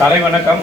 காலை வணக்கம்.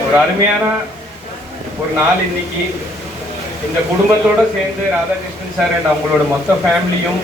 ஒரு அருமையான ஒரு நாள் இன்னைக்கு. இந்த குடும்பத்தோடு சேர்ந்து ராதாகிருஷ்ணன் சார் அண்ட் அவங்களோட மொத்த ஃபேமிலியும்,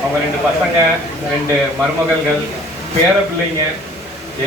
அவங்க 2 பசங்க, 2 மருமகள்கள், பேர பிள்ளைங்க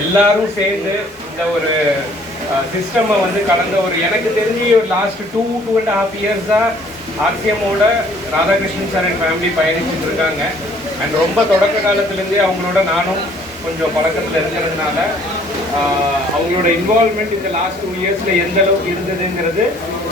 எல்லாரும் சேர்ந்து இந்த ஒரு சிஸ்டமை வந்து கடந்த ஒரு எனக்கு தெரிஞ்சு ஒரு லாஸ்ட் 2.5 இயர்ஸாக ஆர்சிஎம்மோட ராதாகிருஷ்ணன் சார் அண்ட் ஃபேமிலி பயணிச்சுட்டு இருக்காங்க. அண்ட் ரொம்ப தொடக்க காலத்துலேருந்தே அவங்களோட நானும் கொஞ்சம் பழக்கத்தில் இருக்கிறதுனால அவங்களோட இன்வால்மெண்ட் இந்த லாஸ்ட் 2 இயர்ஸில் எந்த அளவுக்கு இருந்ததுங்கிறது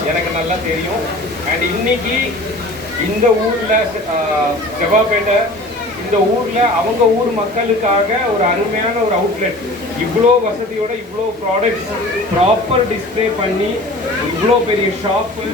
எனக்கு நல்லா தெரியும். அண்ட் இன்னைக்கு இந்த ஊரில் செவ்வாப்பேட்டை இந்த ஊரில் அவங்க ஊர் மக்களுக்காக ஒரு அருமையான ஒரு அவுட்லெட், இவ்வளோ வசதியோட இவ்வளோ ப்ராடக்ட்ஸ் ப்ராப்பர் டிஸ்பிளே பண்ணி இவ்வளோ பெரிய ஷாப்பு,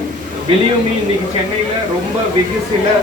வெளியுமே இன்னைக்கு சென்னையில் ரொம்ப வெகு சில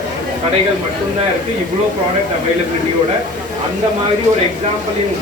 கடைகள் மட்டும்தான் இருக்குது இவ்வளோ ப்ராடக்ட் அவைலபிலிட்டியோட. அந்த மாதிரி ஒரு எக்ஸாம்பிளின்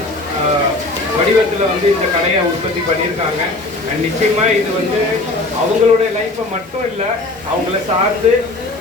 வடிவத்தில் வந்து இந்த கடையை உற்பத்தி பண்ணியிருக்காங்க. அண்ட் நிச்சயமாக இது வந்து அவங்களுடைய லைஃப்பை மட்டும் இல்லை, அவங்கள சார்ந்து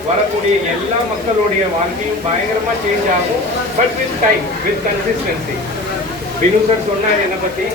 வரக்கூடிய எல்லா மக்களுடைய வாழ்க்கையும் பயங்கரமாக சேஞ்ச் ஆகும். But with time, with consistency. Vinu sir சொன்னார் என்னை பற்றி.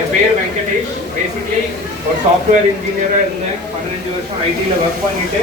என் பேர் வெங்கடேஷ். பேசிக்லி ஒரு சாஃப்ட்வேர் இன்ஜினியராக இருந்தேன். 15 வருஷம் ஐடியில் ஒர்க் பண்ணிவிட்டு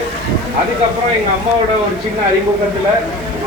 அதுக்கப்புறம் எங்கள் அம்மாவோட ஒரு சின்ன அறிமுகத்தில்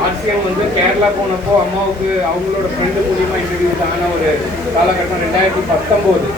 ஆர்சிஎம் வந்து கேரளா போனப்போ அம்மாவுக்கு அவங்களோட ஃப்ரெண்டு மூலியமாக இன்ட்ரடியூஸ் ஆன ஒரு காலகட்டம் 2019.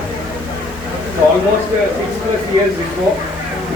ஸோ ஆல்மோஸ்ட் 6+ இயர்ஸ் இப்போ.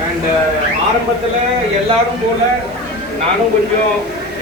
அண்ட் ஆரம்பத்தில் எல்லாரும் போல் நானும் கொஞ்சம்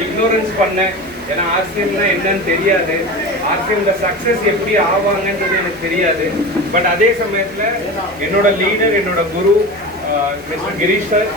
இக்னோரன்ஸ் பண்ணேன். ஏன்னா ஆர்சிஎம்னா என்னன்னு தெரியாது, ஆர்சிஎம்ல சக்ஸஸ் எப்படி ஆவாங்கன்றது எனக்கு தெரியாது. பட் அதே சமயத்தில் என்னோட லீடர், என்னோட குரு மிஸ்டர் கிரீஷ் சார்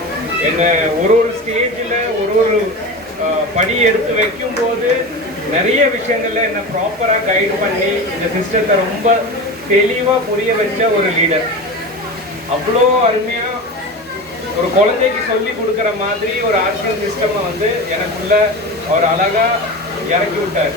என்னை ஒரு ஸ்டேஜில் ஒரு படி எடுத்து வைக்கும்போது நிறைய விஷயங்களில் என்னை ப்ராப்பராக கைட் பண்ணி இந்த சிஸ்டத்தை ரொம்ப தெளிவாக புரிய வச்ச ஒரு லீடர். அவ்வளோ அருமையாக ஒரு குழந்தைக்கு சொல்லி கொடுக்குற மாதிரி ஒரு ஆர்சிஎம் சிஸ்டமை வந்து எனக்குள்ள அவர் அழகாக இறக்கி விட்டார்.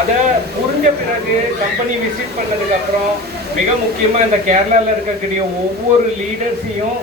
அதை புரிஞ்ச பிறகு கம்பெனி விசிட் பண்ணதுக்கப்புறம் மிக முக்கியமாக இந்த கேரளாவில் இருக்கக்கூடிய ஒவ்வொரு லீடர்ஸையும்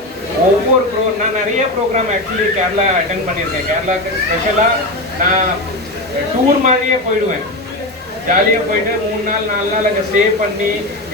நான் நிறைய ப்ரோக்ராம் ஆக்சுவலி கேரளா அட்டென்ட் பண்ணியிருக்கேன். கேரளாவுக்கு ஸ்பெஷலாக நான் டூர் மாதிரியே போயிடுவேன். ஜாலியாக போயிட்டு 3 நாள் 4 நாள் அங்கே ஸ்டே பண்ணி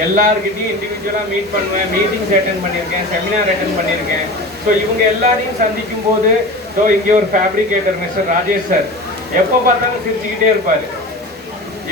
எல்லாருக்கிட்டையும் இண்டிவிஜுவலாக மீட் பண்ணுவேன். மீட்டிங்ஸ் அட்டென்ட் பண்ணியிருக்கேன், செமினார் அட்டென்ட் பண்ணியிருக்கேன். ஸோ இவங்க எல்லாரையும் சந்திக்கும் போது இங்கே ஒரு ஃபேப்ரிகேட்டர் மிஸ்டர் ராஜேஷ் சார் எப்போ பார்த்தாலும் சிரிச்சுக்கிட்டே இருப்பார்.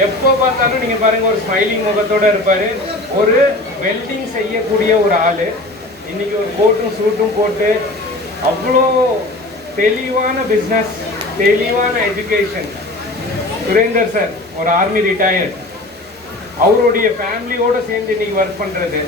எப்போ பார்த்தாலும் நீங்கள் பாருங்கள் ஒரு ஸ்மைலிங் முகத்தோடு இருப்பார். ஒரு வெல்டிங் செய்யக்கூடிய ஒரு ஆள் இன்றைக்கி ஒரு கோட்டும் சூட்டும் போட்டு அவ்வளோ தெளிவான பிஸ்னஸ், தெளிவான எஜுகேஷன். சுரேந்தர் சார் ஒரு ஆர்மி ரிட்டையர்ட், அவருடைய ஃபேமிலியோடு சேர்ந்து இன்றைக்கி ஒர்க் பண்ணுறது.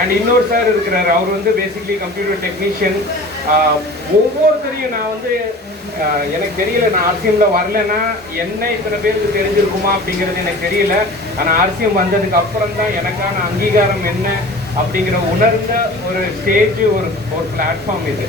அண்ட் இன்னொரு சார் இருக்கிறார், அவர் வந்து பேசிக்லி கம்ப்யூட்டர் டெக்னீஷியன். ஒவ்வொருத்தரையும் நான் வந்து எனக்கு தெரியல, நான் ஆர்சிஎம்மில் வரலைன்னா என்ன இத்தனை பேருக்கு தெரிஞ்சிருக்குமா அப்படிங்கிறது எனக்கு தெரியல. ஆனால் ஆர்சிஎம் வந்ததுக்கு அப்புறம் தான் எனக்கான அங்கீகாரம் என்ன அப்படிங்கிற உணர்ந்த ஒரு ஸ்டேஜ், ஒரு பிளாட்ஃபார்ம் இது.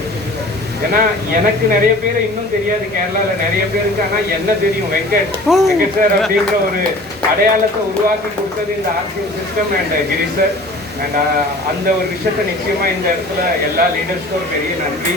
ஏன்னா எனக்கு நிறைய பேர் இன்னும் தெரியாது கேரளாவில் நிறைய பேருக்கு, ஆனால் என்ன தெரியும் வெங்கட் சார் அப்படிங்கிற ஒரு அடையாளத்தை உருவாக்கி கொடுத்தது இந்த RCM system and Girish sir. And அந்த ஒரு விஷயத்தை நிச்சயமாக இந்த இடத்துல எல்லா லீடர்ஸ்க்கும் ஒரு பெரிய நன்றி.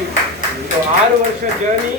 ஸோ 6 வருஷம் journey,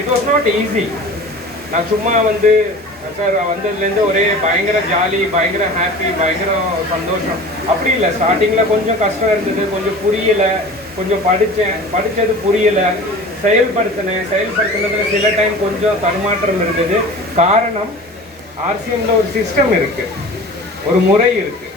it was not easy. நான் சும்மா வந்து சார் வந்ததுலேருந்து ஒரே பயங்கர ஜாலி, பயங்கர ஹாப்பி, பயங்கர சந்தோஷம் அப்படி இல்லை. ஸ்டார்டிங்கில் கொஞ்சம் கஷ்டம் இருந்தது, கொஞ்சம் புரியலை, கொஞ்சம் படித்தது புரியலை, செயல்படுத்தினதில் சில டைம் கொஞ்சம் தடுமாற்றம் இருந்தது. காரணம் ஆர்சிஎம்மில் ஒரு சிஸ்டம் இருக்குது, ஒரு முறை இருக்குது.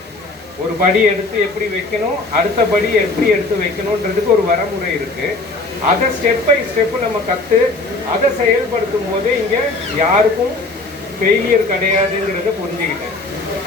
ஒரு படி எடுத்து எப்படி வைக்கணும், அடுத்த படி எப்படி எடுத்து வைக்கணுன்றதுக்கு ஒரு வரமுறை இருக்குது. அதை ஸ்டெப் பை ஸ்டெப்பு நம்ம கற்று அதை செயல்படுத்தும் போது இங்கே யாருக்கும் ஃபெயிலியர் கிடையாதுங்கிறத புரிஞ்சுக்கிட்டேன்.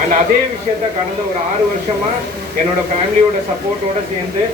அண்ட் அதே விஷயத்த கடந்த ஒரு 6 வருஷமாக என்னோடய ஃபேமிலியோட சப்போர்ட்டோடு சேர்ந்து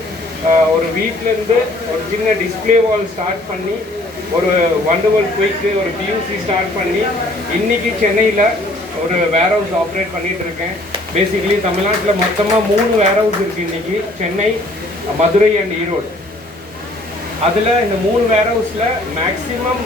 ஒரு வீட்டிலேருந்து ஒரு சின்ன டிஸ்பிளே வால் ஸ்டார்ட் பண்ணி ஒரு வண்டர்வல் குயிக்கு ஒரு பியூசி ஸ்டார்ட் பண்ணி இன்றைக்கி சென்னையில் ஒரு வேர் ஹவுஸ் ஆப்ரேட் பண்ணிகிட்டு இருக்கேன். பேசிக்கலி தமிழ்நாட்டில் மொத்தமாக 3 வேர் ஹவுஸ் இருக்குது இன்றைக்கி, சென்னை, மதுரை அண்ட் ஈரோடு. அதில் இந்த 3 வேர் ஹவுஸில் மேக்ஸிமம்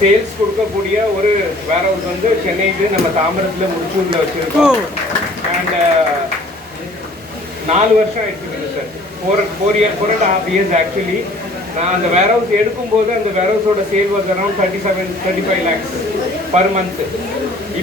சேல்ஸ் கொடுக்கக்கூடிய ஒரு வேர் ஹவுஸ் வந்து சென்னைக்கு நம்ம தாம்பரத்தில் முடிச்சூரில் வச்சுருக்கோம். அண்ட் 4 வருஷம் ஆயிடுச்சு சார், 4.5 இயர்ஸ் ஆக்சுவலி. நான் அந்த வேர் ஹவுஸ் எடுக்கும்போது அந்த வேர் ஹவுஸோட sale was around 37-35 lakhs per month.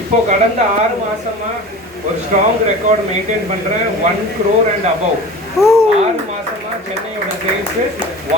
இப்போ கடந்த 6 மாதமாக ஒரு ஸ்ட்ராங் ரெக்கார்ட் மெயின்டைன் பண்றேன். 1 crore and above. 6 மாசமா சென்னையோட சேல்ஸ்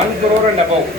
1 crore and above.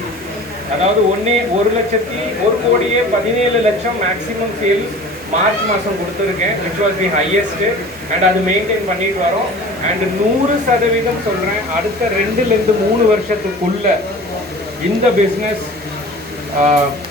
அதாவது 1,17,00,000 மேக்ஸிமம் சேல்ஸ் மார்ச் மாதம் கொடுத்துருக்கேன், which was the highest. And அது மெயின்டைன் பண்ணிட்டு வரோம். அண்ட் 100% சொல்கிறேன், அடுத்த 2-3 வருஷத்துக்குள்ள இந்த பிஸ்னஸ்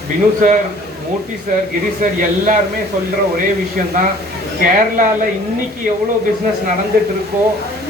வினு சார், மூர்த்தி சார், கிரி சார் எல்லாருமே சொல்கிற ஒரே விஷயந்தான், கேரளாவில் இன்னைக்கு எவ்வளோ பிஸ்னஸ் நடந்துட்டு இருக்கோ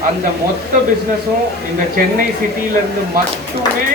அந்த மொத்த பிஸ்னஸும் இந்த சென்னை சிட்டியிலேருந்து மட்டுமே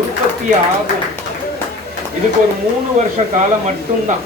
உற்பத்தி ஆகும். இதுக்கு ஒரு 3 வருஷ காலம் மட்டும்தான்.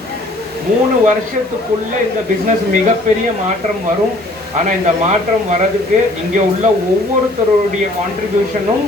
3 வருஷத்துக்குள்ள இந்த பிஸ்னஸ் மிகப்பெரிய மாற்றம் வரும். ஆனால் இந்த மாற்றம் வர்றதுக்கு இங்கே உள்ள ஒவ்வொருத்தருடைய கான்ட்ரிபியூஷனும்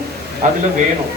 அதில் வேணும்.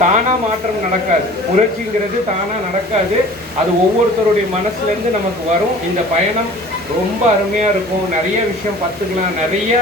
தானாக மாற்றம் நடக்காது, புரட்சிங்கிறது தானாக நடக்காது. அது ஒவ்வொருத்தருடைய மனசுலேருந்து நமக்கு வரும். இந்த பயணம் ரொம்ப அருமையாக இருக்கும். நிறைய விஷயம் கற்றுக்கலாம், நிறைய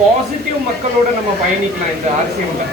பாசிட்டிவ் மக்களோட நம்ம பயணிக்கலாம் இந்த ஆர்சிஎம்ல.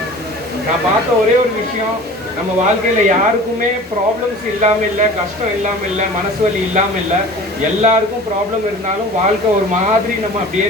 நான் பார்த்த ஒரே ஒரு விஷயம், நம்ம வாழ்க்கையில் யாருக்குமே ப்ராப்ளம்ஸ் இல்லாமல் இல்லை, கஷ்டம் இல்லாமல் இல்லை, மனசு வலி இல்லாமல் இல்லை. எல்லாருக்கும் ப்ராப்ளம் இருந்தாலும் வாழ்க்கை ஒரு மாதிரி நம்ம அப்படியே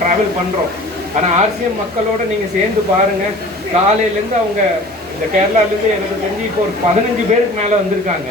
ட்ராவல் பண்ணுறோம். ஆனால் ஆர்சிஎம் மக்களோட நீங்கள் சேர்ந்து பாருங்கள், காலையிலேருந்து அவங்க இந்த கேரளாலேருந்து எனக்கு தெரிஞ்சு இப்போ ஒரு 15 பேருக்கு மேலே வந்திருக்காங்க.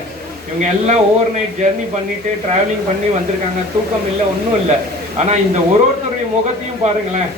இவங்க எல்லாம் ஓவர் நைட் ஜெர்னி பண்ணிவிட்டு ட்ராவலிங் பண்ணி வந்திருக்காங்க. தூக்கம் இல்லை, ஒன்றும் இல்லை. ஆனால் இந்த ஒருத்தருடைய முகத்தையும் பாருங்களேன்,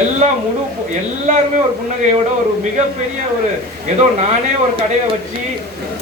எல்லாருமே ஒரு புன்னகையோட ஒரு மிகப்பெரிய ஒரு ஏதோ நானே ஒரு கடையை வச்சு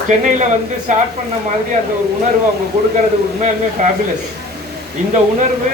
சென்னையில் வந்து ஸ்டார்ட் பண்ண மாதிரி அந்த ஒரு உணர்வு அவங்க கொடுக்கறது உண்மையாலுமே ஃபேபுலஸ். இந்த உணர்வு,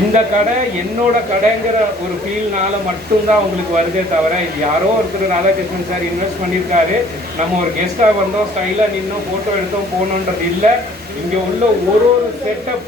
இந்த கடை என்னோட கடைங்கிற ஒரு ஃபீல்னால மட்டும்தான் உங்களுக்கு வருதே தவிர, இது யாரோ ஒருத்தர் ராதாகிருஷ்ணன் சார் இன்வெஸ்ட் பண்ணியிருக்காரு, நம்ம ஒரு கெஸ்ட்டாக வந்தோம், ஸ்டைலாக நின்னோம், ஃபோட்டோ எடுத்தோம், போனோன்றது இல்லை. இங்கே உள்ள ஒரு செட்டப்,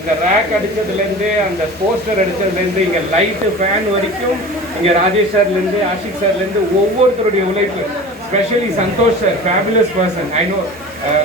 இந்த ரேக் அடித்ததுலேருந்து, அந்த போஸ்டர் அடித்ததுலேருந்து, இங்கே லைட்டு ஃபேன் வரைக்கும், இங்கே ராஜேஷ் சார்லேருந்து, ஆஷிக் சார்லேருந்து ஒவ்வொருத்தருடைய உழைப்பு. Specially Santosh sir, fabulous person. I know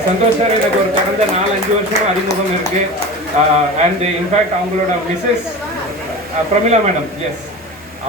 Santosh sir எனக்கு ஒரு கடந்த 4-5 வருஷமாக அறிமுகம் இருக்குது. அண்ட் இன்ஃபேக்ட் அவங்களோட மிஸ்ஸஸ் பிரமிளா மேடம், எஸ்,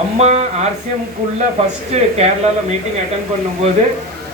அம்மா ஆர்சிஎம்குள்ளே ஃபஸ்ட்டு கேரளாவில் மீட்டிங் அட்டென்ட் பண்ணும்போது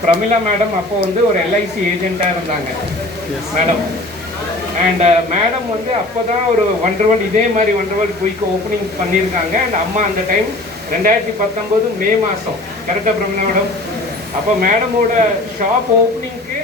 பிரமிளா மேடம் அப்போ வந்து ஒரு எல்ஐசி ஏஜெண்ட்டாக இருந்தாங்க மேடம். அண்ட் மேடம் வந்து அப்போ தான் ஒரு வண்டர்வேர்ல்ட், இதே மாதிரி வண்டர்வேர்ல்ட் குயிக் ஓப்பனிங் பண்ணியிருக்காங்க. அண்ட் அம்மா அந்த டைம் 2019 மே மாதம், கரெக்டாக பிரமிளா மேடம்? அப்போ மேடமோட ஷாப் ஓப்பனிங்க்கு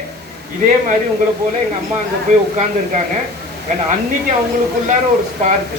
இதே மாதிரி உங்களை போல் எங்கள் அம்மா அங்கே போய் உட்காந்துருக்காங்க. அண்ட் அன்றைக்கி அவங்களுக்குள்ளார ஒரு ஸ்பார்க்கு,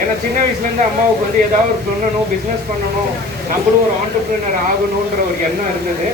ஏன்னா சின்ன வயசுலேருந்து அம்மாவுக்கு வந்து ஏதாவது ஒரு பண்ணணும், பிஸ்னஸ் பண்ணணும், நம்மளும் ஒரு ஆண்டர்ப்ரினர் ஆகணுன்ற ஒரு எண்ணம் இருந்தது.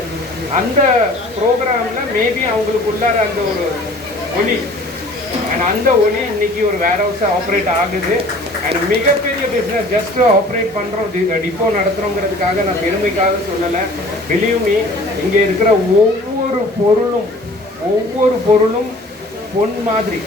அந்த ப்ரோக்ராமில் மேபி அவங்களுக்குள்ளார அந்த ஒரு ஒளி, அண்ட் அந்த ஒளி இன்னைக்கு ஒரு வேர் ஹவுஸாக ஆப்ரேட் ஆகுது. அண்ட் மிகப்பெரிய பிஸ்னஸ் ஜஸ்ட் ஆப்ரேட் பண்ணுறோம், டிப்போ நடத்துகிறோங்கிறதுக்காக நான் பெருமைக்காக சொல்லலை. பிலீவ் மீ, இங்கே இருக்கிற ஒவ்வொரு பொருளும் பொன் மாதிரி,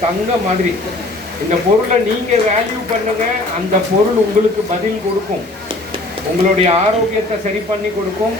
தங்க மாதிரி. இந்த பொருளை நீங்கள் வேல்யூ பண்ணுங்க, அந்த பொருள் உங்களுக்கு பதில் கொடுக்கும், உங்களுடைய ஆரோக்கியத்தை சரி பண்ணி கொடுக்கும்,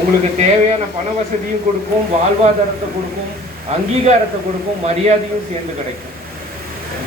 உங்களுக்கு தேவையான பண வசதியும் கொடுக்கும், வாழ்வாதாரத்தை கொடுக்கும், அங்கீகாரத்தை கொடுக்கும், மரியாதையும் சேர்ந்து கிடைக்கும்.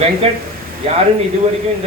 வெங்கட் யாருன்னு இது வரைக்கும்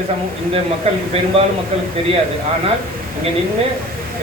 இந்த மக்களுக்கு, பெரும்பாலும் மக்களுக்கு தெரியாது. ஆனால் இங்கே நின்று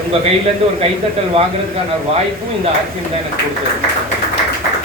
உங்கள் கையிலேருந்து ஒரு கைத்தட்டல் வாங்குறதுக்கான வாய்ப்பும் இந்த ஆர்சிஎம் தான் எனக்கு கொடுத்தது.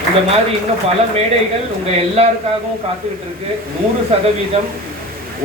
இந்த மாதிரி இன்னும் பல மேடைகள் உங்கள் எல்லாருக்காகவும் காத்துக்கிட்டு இருக்கு. 100%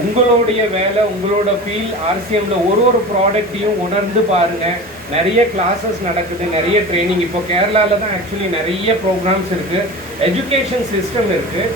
உங்களுடைய வேலை, உங்களோட ஃபீல் ஆர்சிஎம்ல ஒரு ப்ராடக்டையும் உணர்ந்து பாருங்கள். நிறைய கிளாஸஸ் நடக்குது, நிறைய ட்ரைனிங். இப்போ கேரளாவில் தான் ஆக்சுவலி நிறைய ப்ரோக்ராம்ஸ் இருக்குது, எஜுகேஷன் சிஸ்டம் இருக்குது.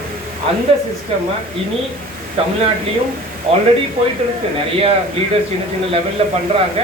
அந்த சிஸ்டமை இனி தமிழ்நாட்டிலையும் ஆல்ரெடி போயிட்டு இருக்கு. நிறைய லீடர்ஸ் சின்ன சின்ன லெவலில் பண்ணுறாங்க.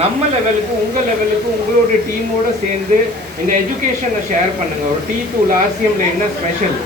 நம்ம லெவலுக்கு, உங்கள் லெவலுக்கு, உங்களோட டீமோடு சேர்ந்து இந்த எஜுகேஷனை ஷேர் பண்ணுங்கள். ஒரு டீ தூள் ஆர்சிஎம்ல என்ன ஸ்பெஷல்,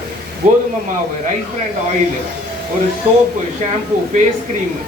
கோதுமை மாவு, ரைஸ் பிராண்ட் ஆயில், ஒரு சோப்பு, ஷாம்பு, ஃபேஸ் க்ரீம்,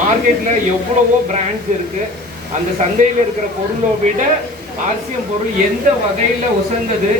மார்க்கெட்டில் எவ்வளவோ பிராண்ட்ஸ் இருக்குது. அந்த சந்தையில் இருக்கிற பொருளை விட ஆர்சிஎம் பொருள் எந்த வகையில் உசந்தது,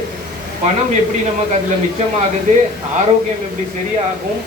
பணம் எப்படி நமக்கு அதில் மிச்சமாகுது, ஆரோக்கியம் எப்படி சரியாகும்,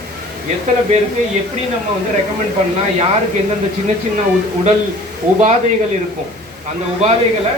எத்தனை பேருக்கு எப்படி நம்ம வந்து ரெக்கமெண்ட் பண்ணலாம், யாருக்கு எந்தெந்த சின்ன சின்ன உடல் உபாதைகள் இருக்கும், அந்த உபாதைகளை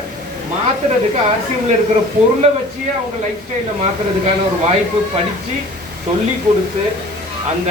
மாற்றுறதுக்கு ஆர்சிஎம்ல இருக்கிற பொருளை வச்சு அவங்க லைஃப் ஸ்டைலை மாற்றுறதுக்கான ஒரு வாய்ப்பு படித்து சொல்லி கொடுத்து அந்த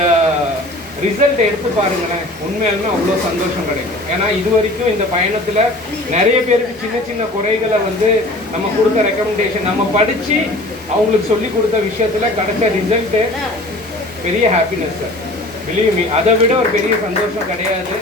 ரிசல்ட் எடுத்து பாருங்களேன். உண்மையாலுமே அவ்வளோ சந்தோஷம் கிடைக்கும். ஏன்னா இது வரைக்கும் இந்த பயணத்தில் நிறைய பேருக்கு சின்ன சின்ன குறைகளை வந்து நம்ம கொடுத்த ரெக்கமெண்டேஷன், நம்ம படித்து அவங்களுக்கு சொல்லி கொடுத்த விஷயத்தில் கிடைச்ச ரிசல்ட்டு பெரிய ஹாப்பினஸ் சார். பிலீவ் மீ, அதை விட ஒரு பெரிய சந்தோஷம் கிடையாது.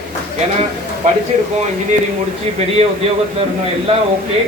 ஏன்னா படிச்சிருக்கோம், இன்ஜினியரிங் முடித்து பெரிய உத்தியோகத்தில் இருந்தோம், எல்லாம் ஓகே.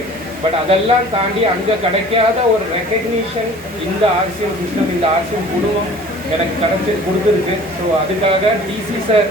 பட் அதெல்லாம் தாண்டி அங்கே கிடைக்காத ஒரு ரெக்கக்னிஷன் இந்த ஆர்சிஎம் சிஸ்டம், இந்த ஆர்சிஎம் குடும்பம் எனக்கு கிடைச்சி கொடுத்துருக்கு. ஸோ அதுக்காக டிசி சார்,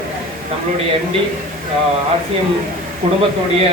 நம்மளுடைய எம்டி, ஆர்சிஎம் குடும்பத்துடைய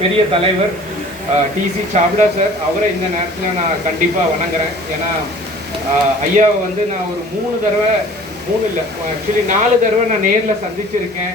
பெரிய தலைவர் டிசி சாவ்டா சார், அவரை இந்த நேரத்தில் நான் கண்டிப்பாக வணங்குறேன். ஏன்னா ஐயாவை வந்து நான் ஒரு 3 தடவை, 3 இல்லை ஆக்சுவலி 4 தடவை நான் நேரில் சந்திச்சிருக்கேன்.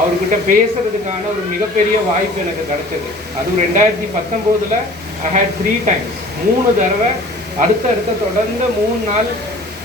அவர்கிட்ட பேசுறதுக்கான ஒரு மிகப்பெரிய வாய்ப்பு எனக்கு கிடைச்சது. அதுவும் 2019 ஐ ஹேட் 3 டைம்ஸ், 3 தடவை அடுத்த தொடர்ந்து 3 நாள்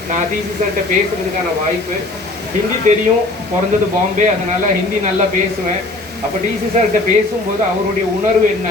நான் டிசி சார்கிட்ட பேசுறதுக்கான வாய்ப்பு. ஹிந்தி தெரியும், பிறந்தது பாம்பே, அதனால் ஹிந்தி நல்லா பேசுவேன். அப்போ டிசி சார்கிட்ட பேசும்போது அவருடைய உணர்வு என்ன,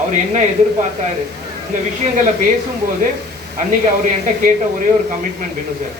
அவர் என்ன எதிர்பார்த்தாரு, இந்த விஷயங்களை பேசும்போது அன்றைக்கி அவர் என்கிட்ட கேட்ட ஒரே ஒரு கமிட்மெண்ட் வேணும் சார்,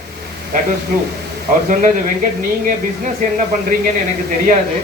தட் வாஸ் ட்ரூ. அவர் சொன்னது, வெங்கட் நீங்கள் பிஸ்னஸ் என்ன பண்ணுறீங்கன்னு எனக்கு தெரியாது,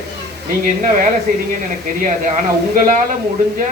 நீங்கள் என்ன வேலை செய்கிறீங்கன்னு எனக்கு தெரியாது, ஆனால் உங்களால் முடிஞ்ச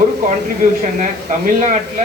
ஒரு கான்ட்ரிபியூஷனை தமிழ்நாட்டில்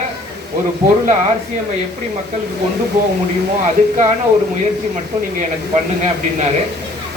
ஒரு பொருளை ஆர்சிஎம்ஐ எப்படி மக்களுக்கு கொண்டு போக முடியுமோ அதுக்கான ஒரு முயற்சி மட்டும் நீங்கள் எனக்கு பண்ணுங்க அப்படின்னாரு.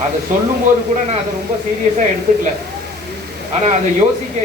அதை சொல்லும்போது கூட நான் அதை ரொம்ப சீரியஸாக எடுத்துக்கல. ஆனால் அதை யோசிக்க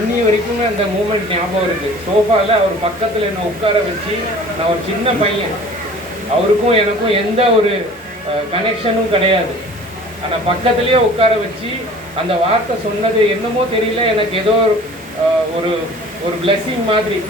இன்னி வரைக்குமே அந்த மூமெண்ட் ஞாபகம் இருக்குது. சோஃபாவில் அவர் பக்கத்தில் என்னை உட்கார வச்சு, நான் ஒரு சின்ன பையன், அவருக்கும் எனக்கும் எந்த ஒரு கனெக்ஷனும் கிடையாது, ஆனால் பக்கத்துலேயே உட்கார வச்சு அந்த வார்த்தை சொன்னது என்னமோ தெரியல, எனக்கு ஏதோ ஒரு பிளெஸிங் மாதிரி.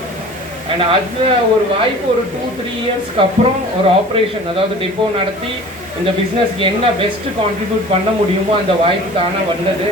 அண்ட் அதில் ஒரு வாய்ப்பு ஒரு 2-3 இயர்ஸ்க்கு அப்புறம் ஒரு ஆப்ரேஷன், அதாவது டெப்போ நடத்தி இந்த பிஸ்னஸ்க்கு என்ன பெஸ்ட்டு கான்ட்ரிபியூட் பண்ண முடியுமோ அந்த வாய்ப்பு தானே வந்தது.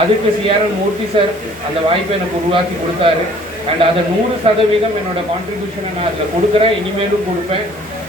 அதுக்கு சிஆர்என் மூர்த்தி சார் அந்த வாய்ப்பை எனக்கு உருவாக்கி கொடுத்தாரு. அண்ட் அதை 100% என்னோட கான்ட்ரிபியூஷனை நான் அதில் கொடுக்குறேன், இனிமேலும் கொடுப்பேன்.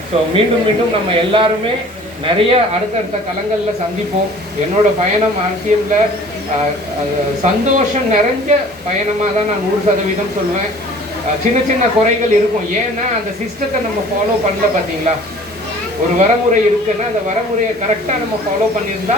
ஸோ மீண்டும் நம்ம எல்லாருமே நிறைய அடுத்தடுத்த களங்களில் சந்திப்போம். என்னோட பயணம் அரசியலில் சந்தோஷம் நிறைஞ்ச பயணமாக தான் நான் 100% சொல்லுவேன். சின்ன குறைகள் இருக்கும், ஏன்னா அந்த சிஸ்டத்தை நம்ம ஃபாலோ பண்ணல. பார்த்தீங்களா, ஒரு வரமுறை இருக்குன்னா அந்த வரமுறையை கரெக்டாக நம்ம ஃபாலோ பண்ணியிருந்தா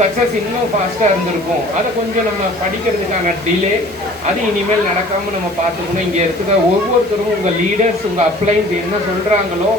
சக்ஸஸ் இன்னும் ஃபாஸ்ட்டாக இருந்திருக்கும். அதை கொஞ்சம் நம்ம படிக்கிறதுக்கான டிலே, அது இனிமேல் நடக்காமல் நம்ம பார்த்துக்கணும். இங்கே இருக்கிற ஒவ்வொருத்தரும் உங்கள் லீடர்ஸ், உங்கள் அப்ளைன்ஸ் என்ன சொல்கிறாங்களோ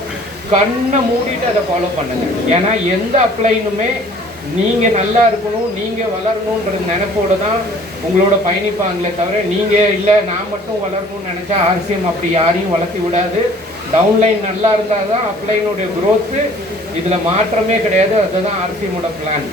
கண்ணை மூடிட்டு அதை ஃபாலோ பண்ணுங்க. ஏன்னா எந்த அப்ளைனுமே நீங்கள் நல்லா இருக்கணும், நீங்கள் வளரணுன்ற நினைப்போடு தான் உங்களோட பயணிப்பாங்களே தவிர, நீங்கள் இல்லை நான் மட்டும் வளரணும்னு நினச்சா ஆர்சிஎம் அப்படி யாரையும் வளர்த்தி விடாது. டவுன்லைன் நல்லா இருந்தால் தான் அப்ளைனுடைய க்ரோத்து, இதில் மாற்றமே கிடையாது. அதுதான் ஆர்சிஎம்மோட பிளான்.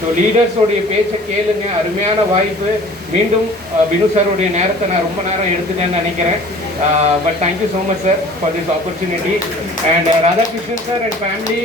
ஸோ லீடர்ஸோடைய பேச்சை கேளுங்க. அருமையான வாய்ப்பு. மீண்டும் வினு சாருடைய நேரத்தை நான் ரொம்ப நேரம் எடுத்துட்டேன்னு நினைக்கிறேன். But thank you so much sir for this opportunity. And Radhakrishnan sir and family,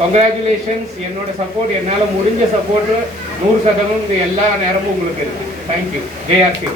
congratulations. என்னோட சப்போர்ட், என்னால் முடிஞ்ச சப்போர்ட்டு 100% எல்லா நேரமும் உங்களுக்கு இருக்குது. தேங்க்யூ. ஜெய்ஆர்சி.